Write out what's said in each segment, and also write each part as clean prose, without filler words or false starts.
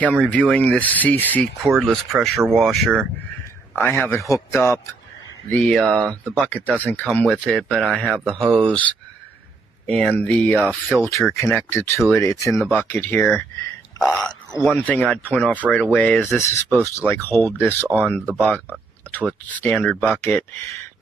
Okay, I'm reviewing this SEESII cordless pressure washer. I have it hooked up. The bucket doesn't come with it, but I have the hose and the filter connected to it. It's in the bucket here. One thing I'd point off right away is this is supposed to like hold this on the bucket to a standard bucket.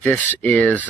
This is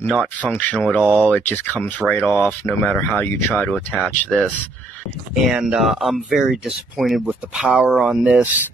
not functional at all. It just comes right off no matter how you try to attach this. And I'm very disappointed with the power on this.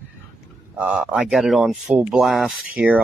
I got it on full blast here.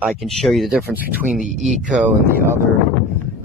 I can show you the difference between the eco and the other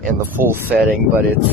and the full setting, but it's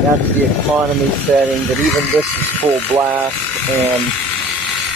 that's the economy setting, but even this is full blast, and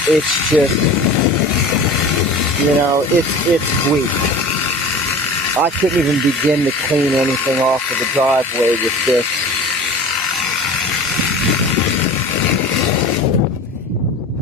it's just, you know, it's weak. I couldn't even begin to clean anything off of the driveway with this.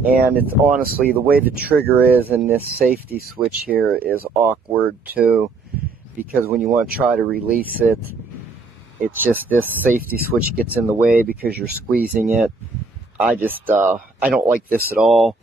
And it's honestly, the way the trigger is in this safety switch here is awkward too, because when you want to try to release it, it's just this safety switch gets in the way because you're squeezing it. I don't like this at all.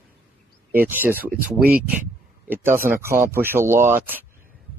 It's weak. It doesn't accomplish a lot.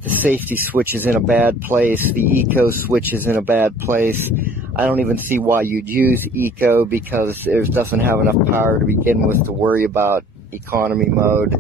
The safety switch is in a bad place. The eco switch is in a bad place. I don't even see why you'd use eco, because it doesn't have enough power to begin with to worry about economy mode.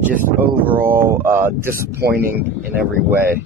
Just overall disappointing in every way.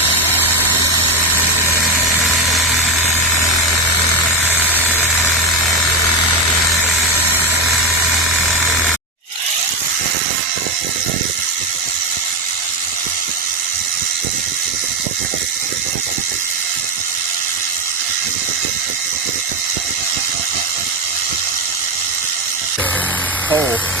Oh.